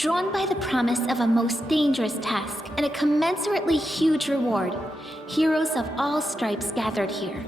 Drawn by the promise of a most dangerous task and a commensurately huge reward, heroes of all stripes gathered here.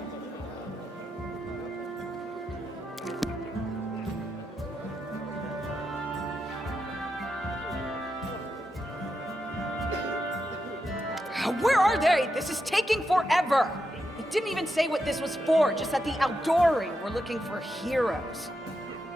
Where are they? This is taking forever! It didn't even say what this was for, just that the Aldori were looking for heroes.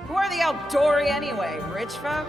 Who are the Aldori anyway? Rich folk?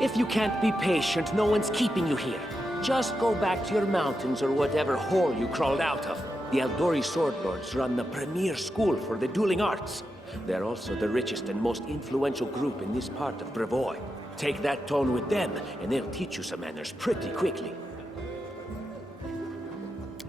If you can't be patient, no one's keeping you here. Just go back to your mountains or whatever hole you crawled out of. The Aldori Sword Lords run the premier school for the dueling arts. They're also the richest and most influential group in this part of Brevoy. Take that tone with them, and they'll teach you some manners pretty quickly.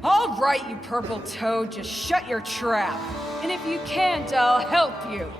All right, you purple toad, just shut your trap. And if you can't, I'll help you.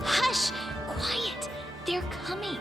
Hush! Quiet! They're coming!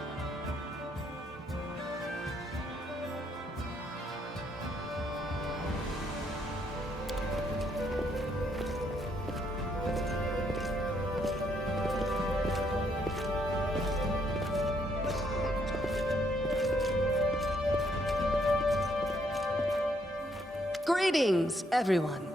Greetings, everyone.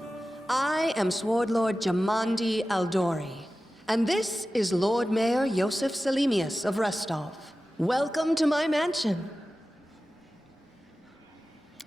I am Sword Lord Jamandi Aldori, and this is Lord Mayor Yosef Selimius of Restov. Welcome to my mansion.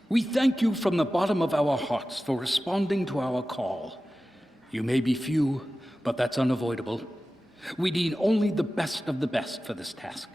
We thank you from the bottom of our hearts for responding to our call. You may be few, but that's unavoidable. We need only the best of the best for this task.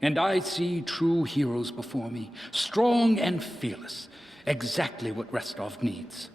And I see true heroes before me, strong and fearless. Exactly what Restov needs.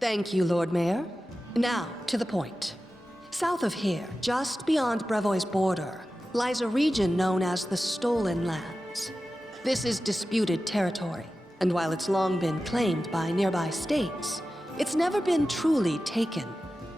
Thank you, Lord Mayor. Now, to the point. South of here, just beyond Brevoy's border, lies a region known as the Stolen Lands. This is disputed territory, and while it's long been claimed by nearby states, it's never been truly taken.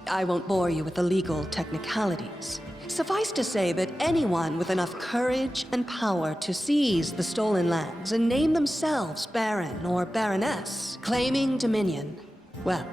I won't bore you with the legal technicalities. Suffice to say that anyone with enough courage and power to seize the Stolen Lands and name themselves Baron or Baroness, claiming dominion, well,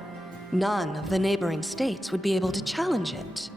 none of the neighboring states would be able to challenge it.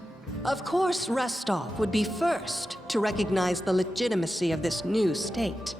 Of course, Restov would be first to recognize the legitimacy of this new state,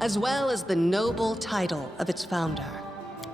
as well as the noble title of its founder.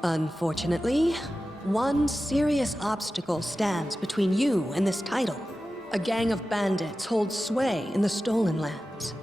Unfortunately, one serious obstacle stands between you and this title. A gang of bandits holds sway in the Stolen Lands.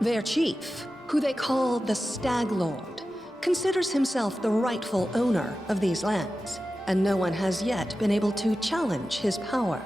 Their chief, who they call the Stag Lord, considers himself the rightful owner of these lands, and no one has yet been able to challenge his power.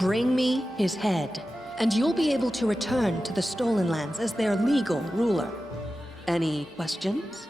Bring me his head, and you'll be able to return to the Stolen Lands as their legal ruler. Any questions?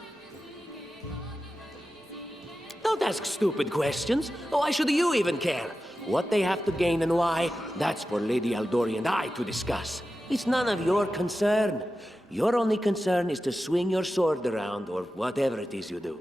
Don't ask stupid questions. Why should you even care? What they have to gain and why, that's for Lady Aldori and I to discuss. It's none of your concern. Your only concern is to swing your sword around, or whatever it is you do.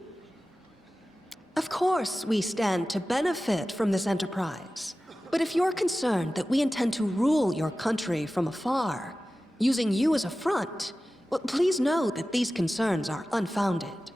Of course, we stand to benefit from this enterprise. But if you're concerned that we intend to rule your country from afar, using you as a front, well, please know that these concerns are unfounded.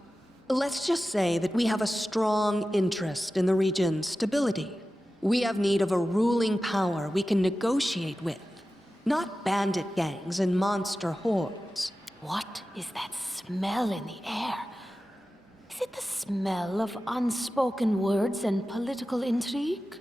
Let's just say that we have a strong interest in the region's stability. We have need of a ruling power we can negotiate with, not bandit gangs and monster hordes. What is that smell in the air? Is it the smell of unspoken words and political intrigue?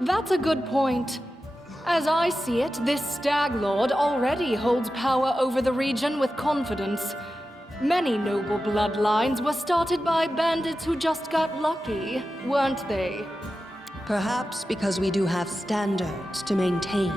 That's a good point. As I see it, this Stag Lord already holds power over the region with confidence. Many noble bloodlines were started by bandits who just got lucky, weren't they? Perhaps because we do have standards to maintain.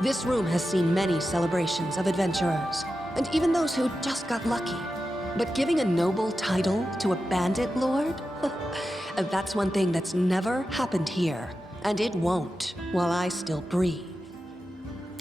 This room has seen many celebrations of adventurers, and even those who just got lucky. But giving a noble title to a bandit lord? That's one thing that's never happened here. And it won't, while I still breathe.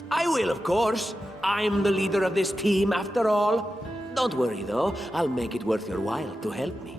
I will, of course. I'm the leader of this team, after all. Don't worry, though. I'll make it worth your while to help me.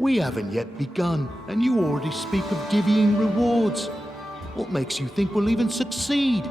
We haven't yet begun, and you already speak of divvying rewards. What makes you think we'll even succeed?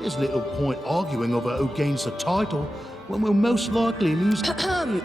There's little point arguing over who gains the title when we'll most likely lose.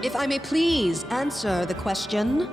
If I may please answer the question.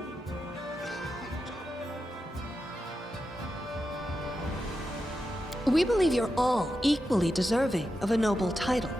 We believe you're all equally deserving of a noble title.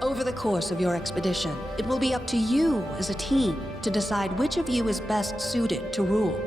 Over the course of your expedition, it will be up to you as a team to decide which of you is best suited to rule.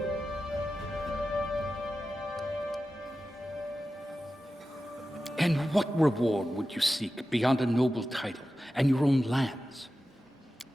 And what reward would you seek beyond a noble title and your own lands?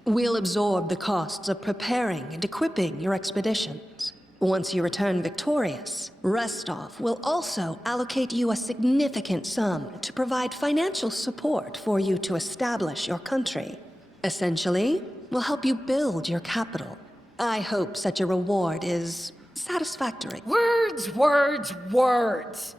We'll absorb the costs of preparing and equipping your expeditions. Once you return victorious, Restov will also allocate you a significant sum to provide financial support for you to establish your country. Essentially, we'll help you build your capital. I hope such a reward is satisfactory. Words, words, words.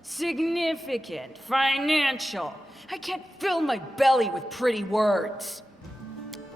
Significant, financial. I can't fill my belly with pretty words.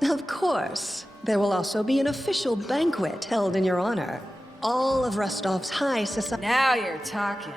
Of course. There will also be an official banquet held in your honor. All of Rostov's high society. Now you're talking.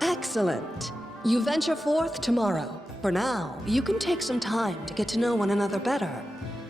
Excellent. You venture forth tomorrow. For now, you can take some time to get to know one another better.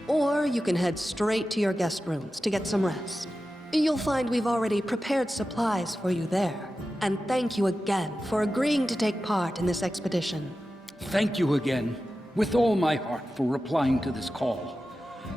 Or you can head straight to your guest rooms to get some rest. You'll find we've already prepared supplies for you there. And thank you again for agreeing to take part in this expedition. Thank you again, with all my heart, for replying to this call.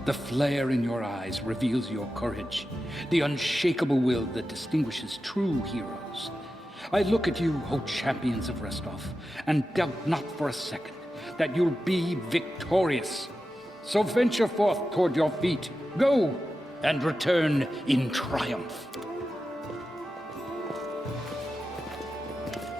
The flare in your eyes reveals your courage, the unshakable will that distinguishes true heroes. I look at you, O champions of Restov, and doubt not for a second that you'll be victorious. So venture forth toward your feet. Go, and return in triumph.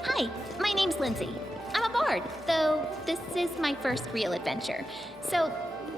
Hi, my name's Lindsay. I'm a bard, though this is my first real adventure. So,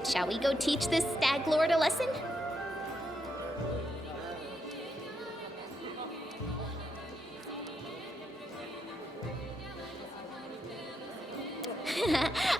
shall we go teach this stag lord a lesson?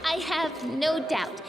I have no doubt.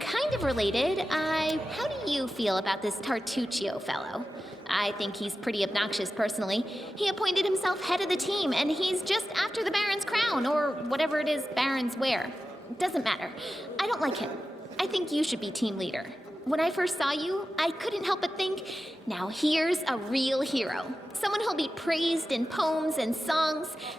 Kind of related, how do you feel about this Tartuccio fellow? I think he's pretty obnoxious personally. He appointed himself head of the team, and he's just after the Baron's crown, or whatever it is barons wear. Doesn't matter. I don't like him. I think you should be team leader. When I first saw you, I couldn't help but think, now here's a real hero. Someone who'll be praised in poems and songs.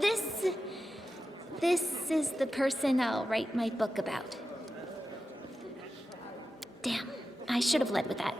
This is the person I'll write my book about. Damn, I should have led with that.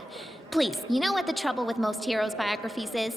Please, you know what the trouble with most heroes' biographies is?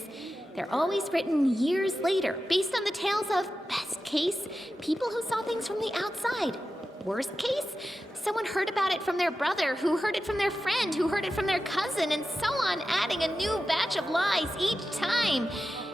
They're always written years later, based on the tales of, best case, people who saw things from the outside. Worst case, someone heard about it from their brother, who heard it from their friend, who heard it from their cousin, and so on, adding a new batch of lies each time.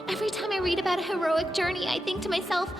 Every time I read about a heroic journey, I think to myself,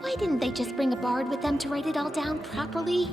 why didn't they just bring a bard with them to write it all down properly?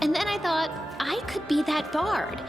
And then I thought, I could be that bard.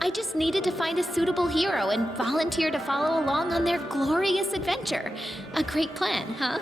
I just needed to find a suitable hero and volunteer to follow along on their glorious adventure. A great plan, huh?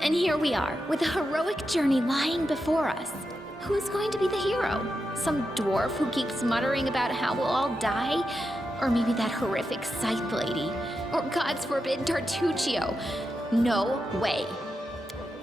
And here we are, with a heroic journey lying before us. Who's going to be the hero? Some dwarf who keeps muttering about how we'll all die? Or maybe that horrific scythe lady? Or God's forbid, Tartuccio? No way.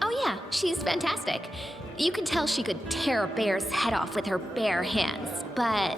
Oh yeah, she's fantastic. You can tell she could tear a bear's head off with her bare hands, but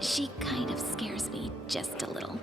she kind of scares me just a little.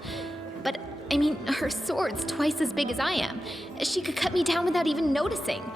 But, I mean, her sword's twice as big as I am. She could cut me down without even noticing.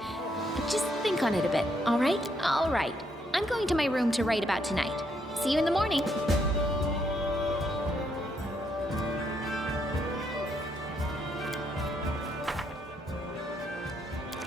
Just think on it a bit, all right? All right. I'm going to my room to write about tonight. See you in the morning.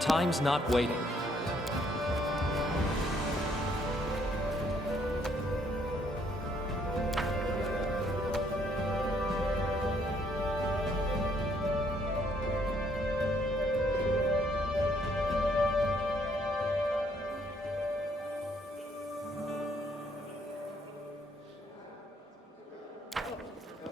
Time's not waiting.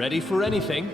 Ready for anything.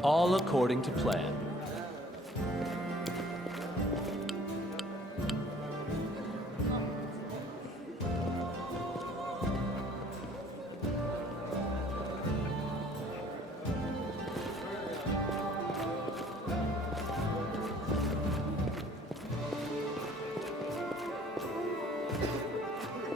All according to plan.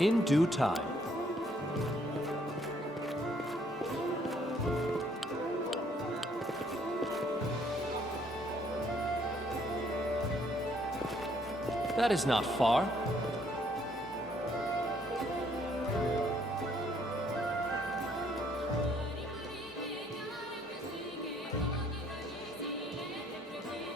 In due time. That is not far.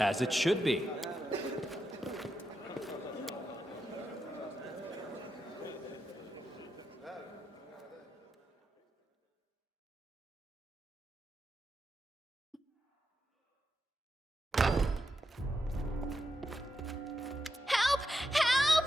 As it should be. Help! Help!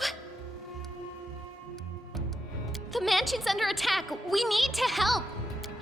The mansion's under attack. We need to help.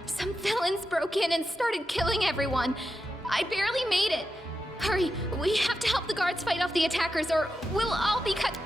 Some villains broke in and started killing everyone. I barely made it. Hurry, we have to help the guards fight off the attackers or we'll all be cut.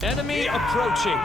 Enemy approaching.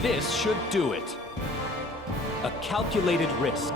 This should do it. A calculated risk.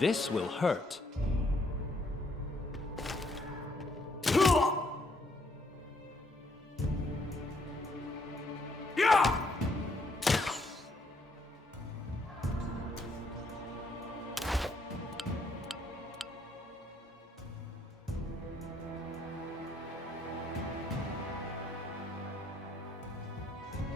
This will hurt.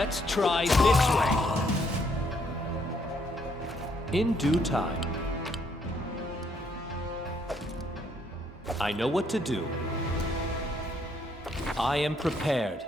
Let's try this way. In due time. I know what to do. I am prepared.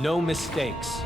No mistakes.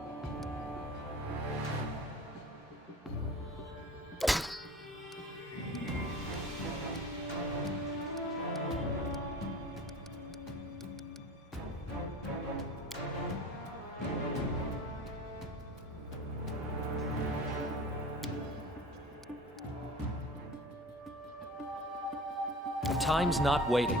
Time's not waiting.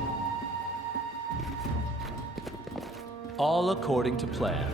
All according to plan.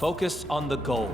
Focus on the goal.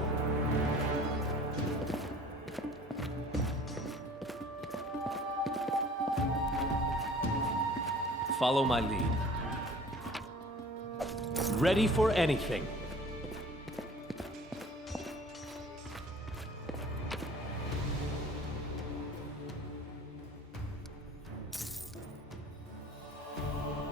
Follow my lead. Ready for anything.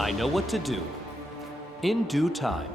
I know what to do. In due time.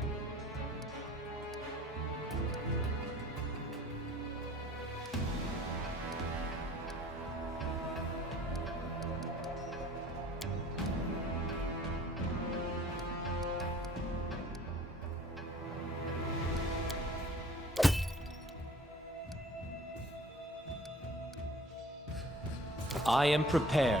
I am prepared.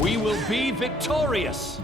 We will be victorious!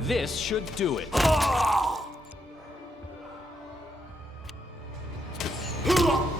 This should do it.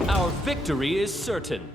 Our victory is certain.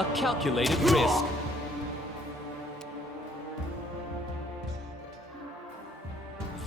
A calculated risk.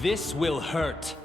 This will hurt.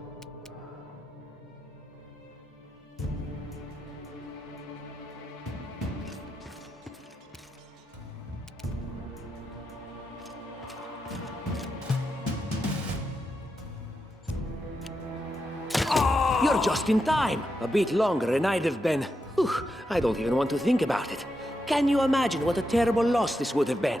You're just in time. A bit longer and I'd have been... Whew, I don't even want to think about it. Can you imagine what a terrible loss this would have been?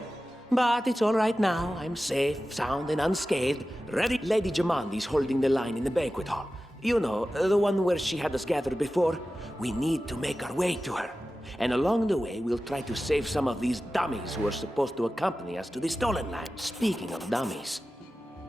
But it's all right now. I'm safe, sound, and unscathed. Ready? Lady Jamandi's holding the line in the banquet hall. You know, the one where she had us gathered before. We need to make our way to her. And along the way, we'll try to save some of these dummies who are supposed to accompany us to the stolen land. Speaking of dummies,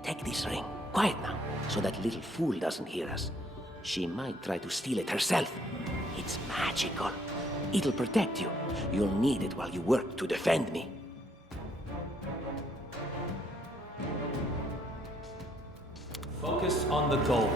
take this ring. Quiet now, so that little fool doesn't hear us. She might try to steal it herself. It's magical. It'll protect you. You'll need it while you work to defend me. Focus on the goal.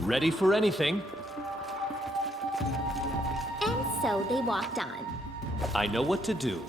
Ready for anything? And so they walked on. I know what to do.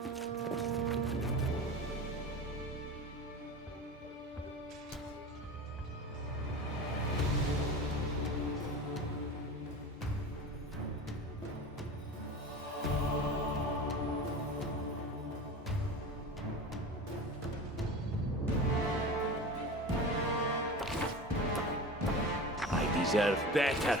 Deserve better.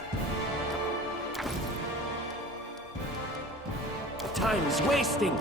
Time's wasting.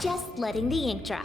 Just letting the ink dry.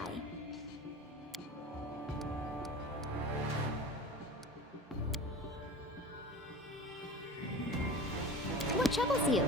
What troubles you?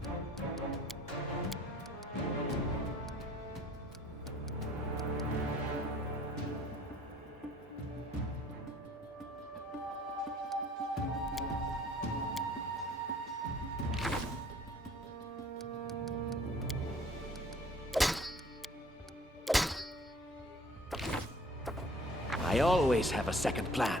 I always have a second plan.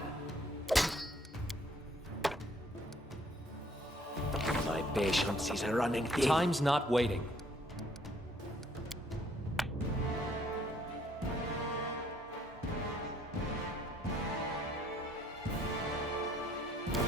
My patience is running thin. Time's not waiting.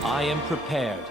I am prepared.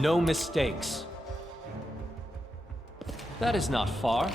No mistakes. That is not far.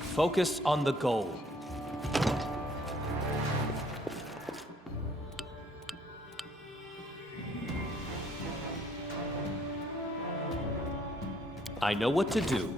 Focus on the goal. I know what to do.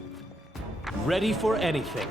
Ready for anything.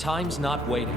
Time's not waiting.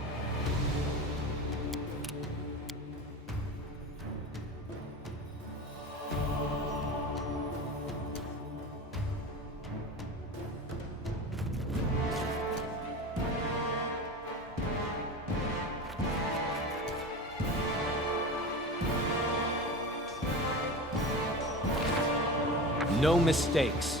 No mistakes.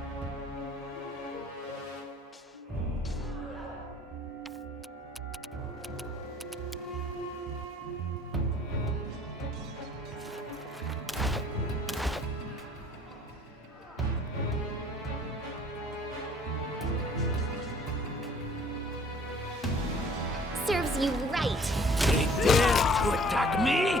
Serves you right. They dare to attack me?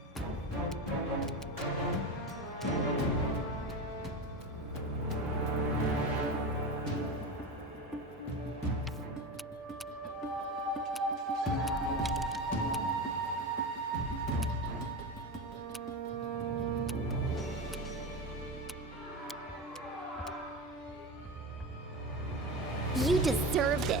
You deserved it.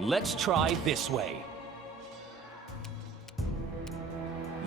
Let's try this way.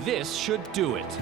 This should do it.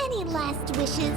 Any last wishes?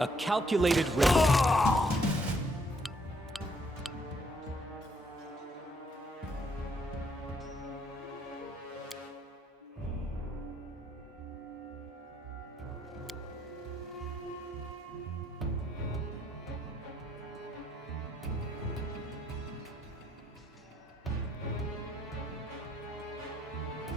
A calculated risk.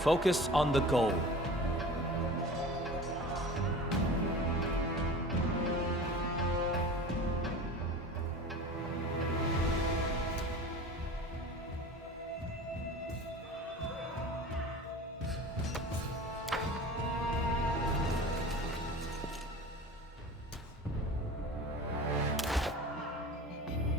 Focus on the goal.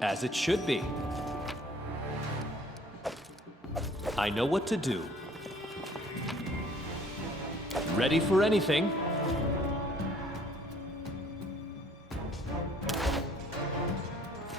As it should be. I know what to do. Ready for anything.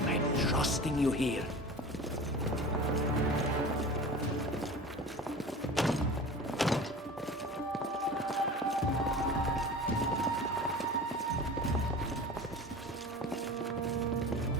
I'm trusting you here.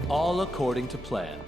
All according to plan.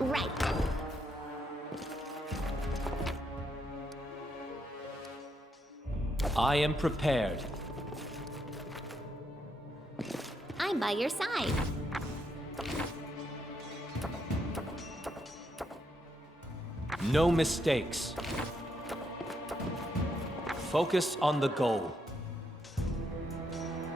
Right. I am prepared. I'm by your side. No mistakes. Focus on the goal.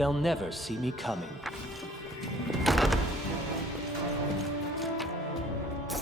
They'll never see me coming.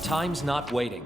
Time's not waiting.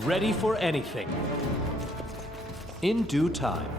Ready for anything. In due time.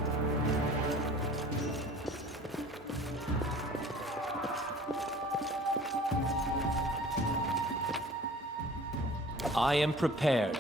I am prepared.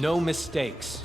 No mistakes.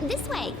This way.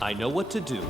I know what to do.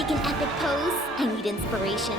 make an epic pose? I need inspiration.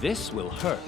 This will hurt.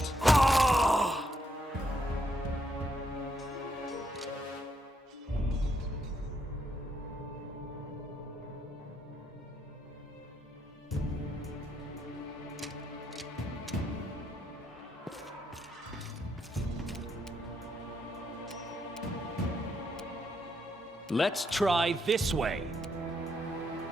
Let's try this way.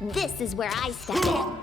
This is where I step in.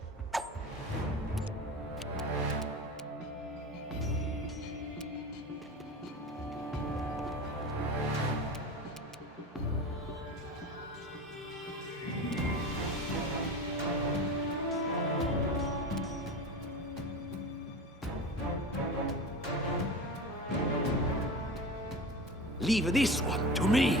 Leave this one to me.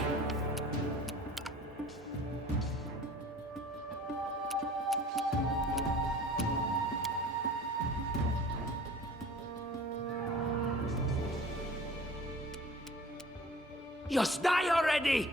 Just die already!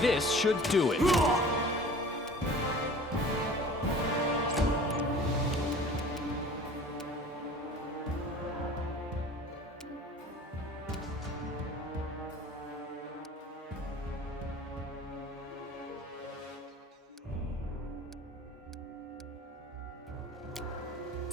This should do it.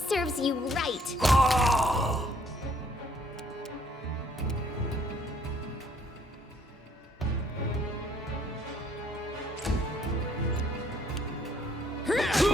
Serves you right.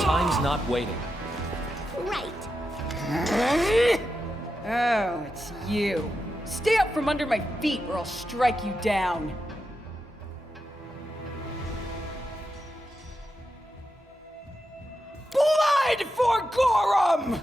Time's not waiting. Right. Oh, it's you. Stay up from under my feet or I'll strike you down. Blood for Gorham!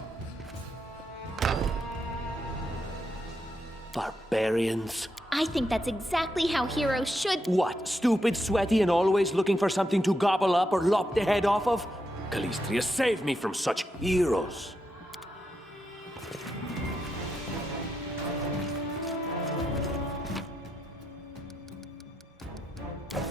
Barbarians. I think that's exactly how heroes should. What, stupid, sweaty, and always looking for something to gobble up or lop the head off of? Calistria, save me from such heroes.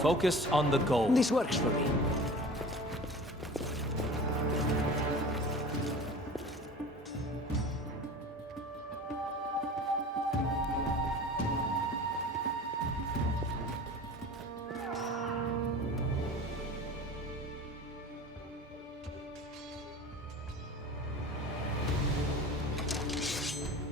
Focus on the goal. This works for me.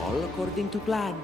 All according to plan.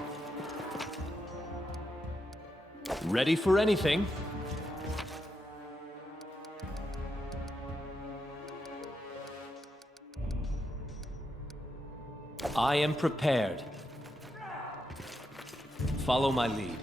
Ready for anything? I am prepared. Follow my lead.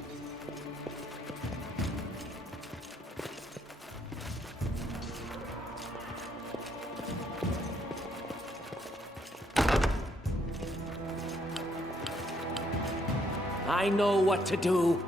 I know what to do.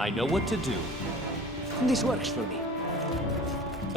I know what to do. This works for me.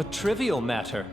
a trivial matter.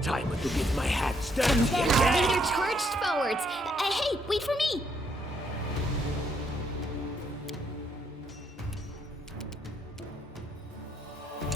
Time to get my hat dirty Then our again. leader charged forwards. Hey, wait for me!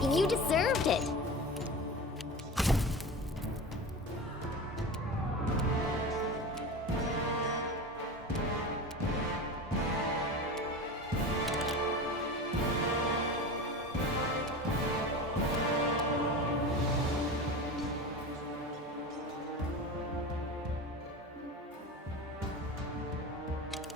You deserved it.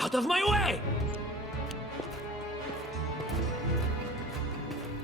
Out of my way!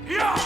Yeah!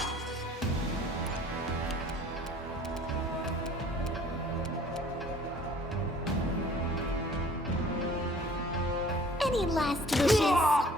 Any last wishes?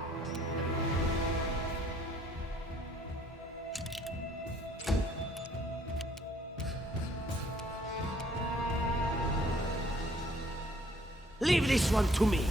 Leave this one to me.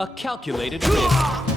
A calculated risk.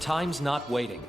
Time's not waiting.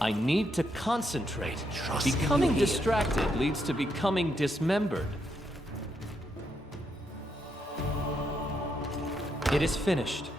I need to concentrate. Trust me, Becoming you hear? distracted leads to becoming dismembered. It is finished.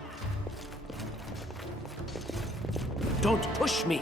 Don't push me.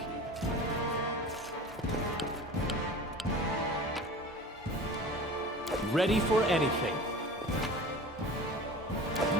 Ready for anything.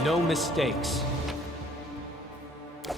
No mistakes.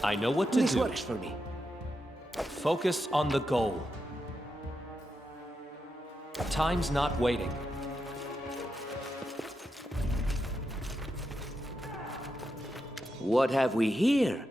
I know what to This do. works for me. Focus on the goal. Time's not waiting. What have we here?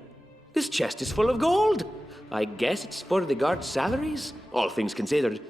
This chest is full of gold. I guess it's for the guards' salaries, all things considered.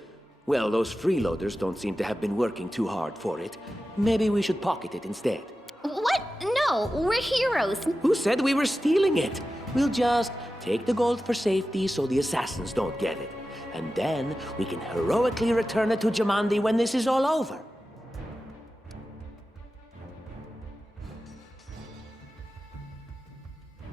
Well, those freeloaders don't seem to have been working too hard for it. Maybe we should pocket it instead. What? No, we're heroes. Who said we were stealing it? We'll just take the gold for safety so the assassins don't get it. And then we can heroically return it to Jamandi when this is all over.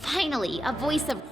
Finally, a voice of...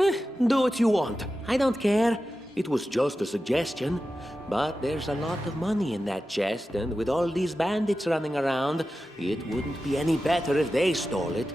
Do what you want. I don't care. It was just a suggestion. But there's a lot of money in that chest, and with all these bandits running around, it wouldn't be any better if they stole it.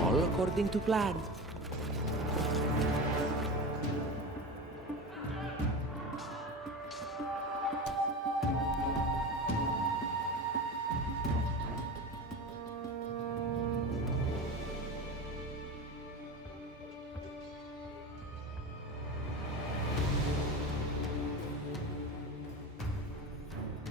All according to plan.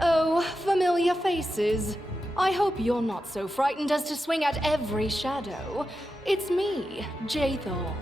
Oh, familiar faces. I hope you're not so frightened as to swing at every shadow. It's me, Jaethal.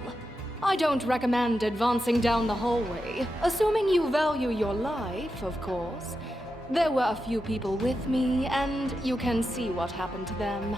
I don't recommend advancing down the hallway, assuming you value your life, of course. There were a few people with me, and you can see what happened to them.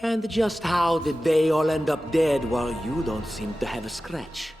And just how did they all end up dead while you don't seem to have a scratch?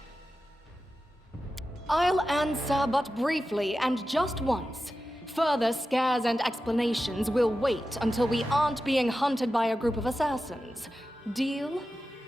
I'll answer but briefly and just once. Further scares and explanations will wait until we aren't being hunted by a group of assassins. Deal?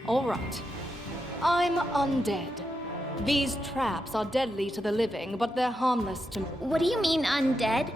All right. I'm undead. These traps are deadly to the living, but they're harmless to me. What do you mean, undead?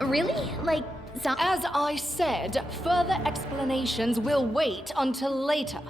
Really? Like, As I said, further explanations will wait until later.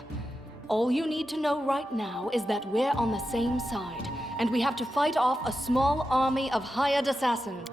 All you need to know right now is that we're on the same side, and we have to fight off a small army of hired assassins.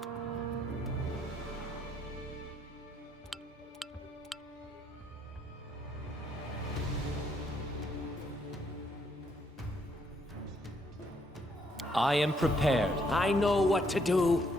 I am prepared. I know what to do.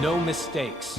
No mistakes.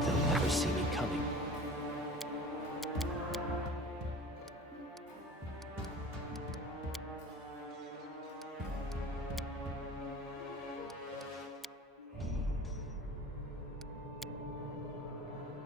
They'll never see me coming.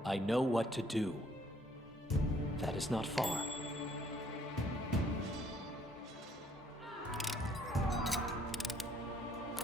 I know what to do. That is not far.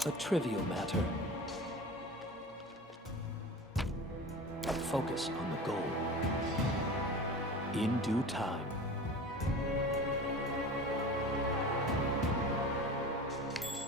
A trivial matter. Focus on the goal. In due time.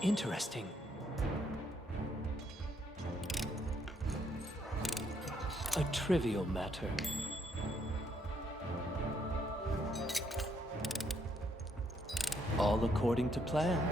Interesting. A trivial matter. All according to plan.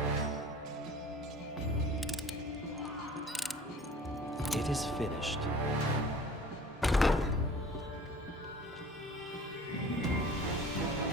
It is finished.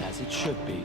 As it should be.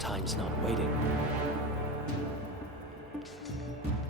Time's not waiting.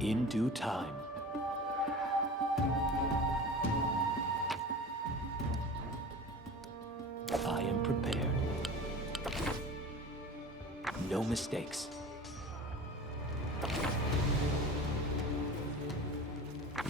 In due time. I am prepared. No mistakes.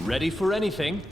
Ready for anything?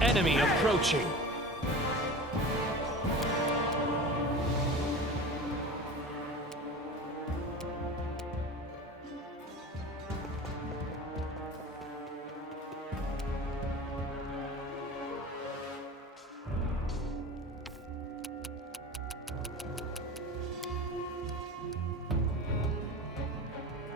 Enemy approaching.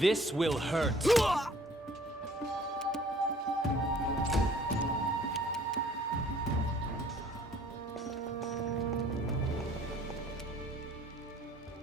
This will hurt.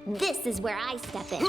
this is where I step in.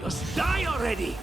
Just die already!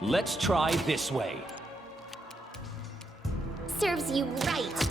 Let's try this way. Serves you right.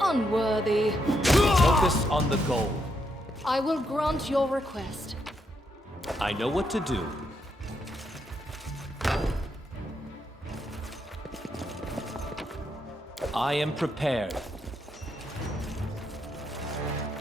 Unworthy. Focus on the goal. I will grant your request. I know what to do. I am prepared.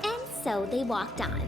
And so they walked on.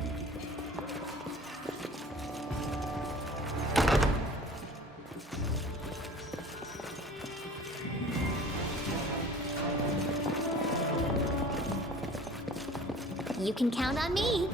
You can count on me.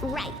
Right.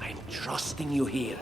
I'm trusting you here.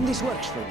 This works for me.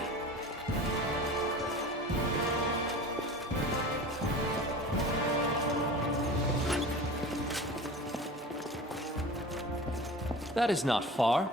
That is not far.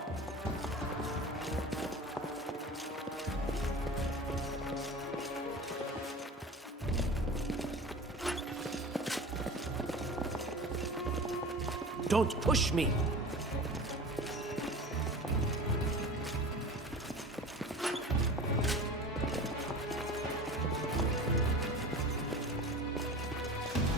Don't push me.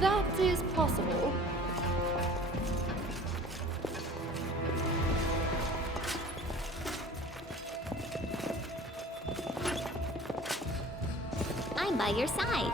That is possible. I'm by your side.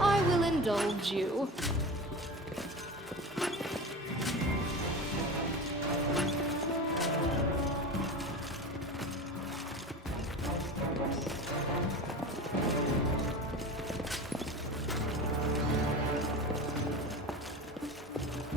I will indulge you.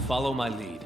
Follow my lead.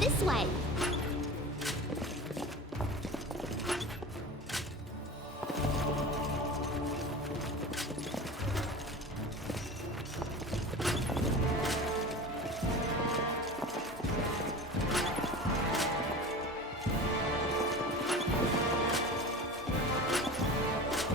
This way.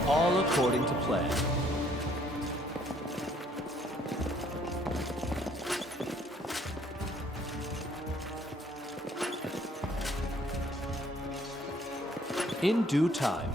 All according to plan. In due time.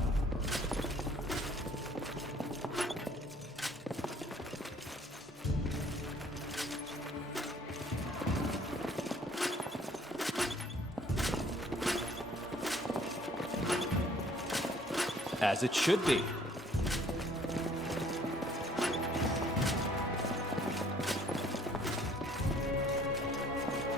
As it should be.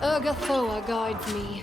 Urgathoa guides me.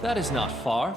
That is not far.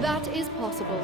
That is possible.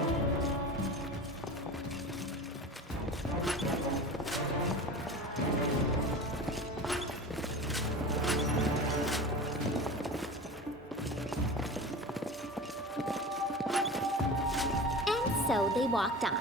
walked on.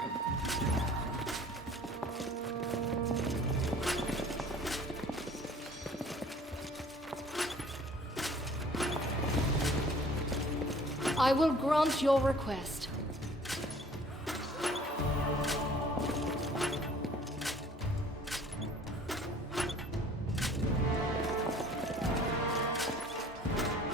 I will grant your request.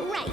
Right.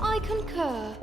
I concur.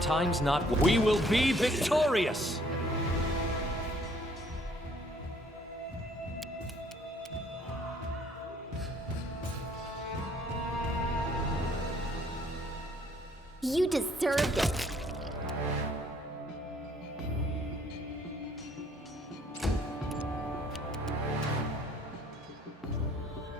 Time's not. We will be victorious! You deserved it.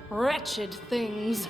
Wretched things.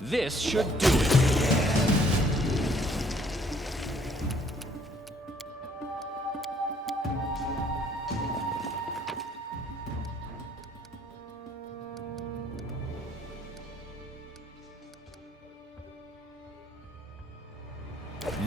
This should do it.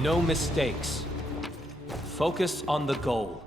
No mistakes. Focus on the goal.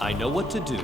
I know what to do.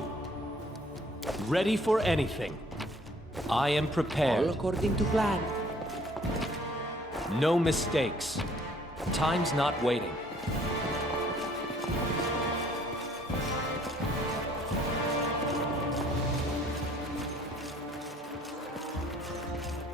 Ready for anything. I am All prepared. according to plan. No mistakes. Time's not waiting.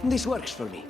This works for me.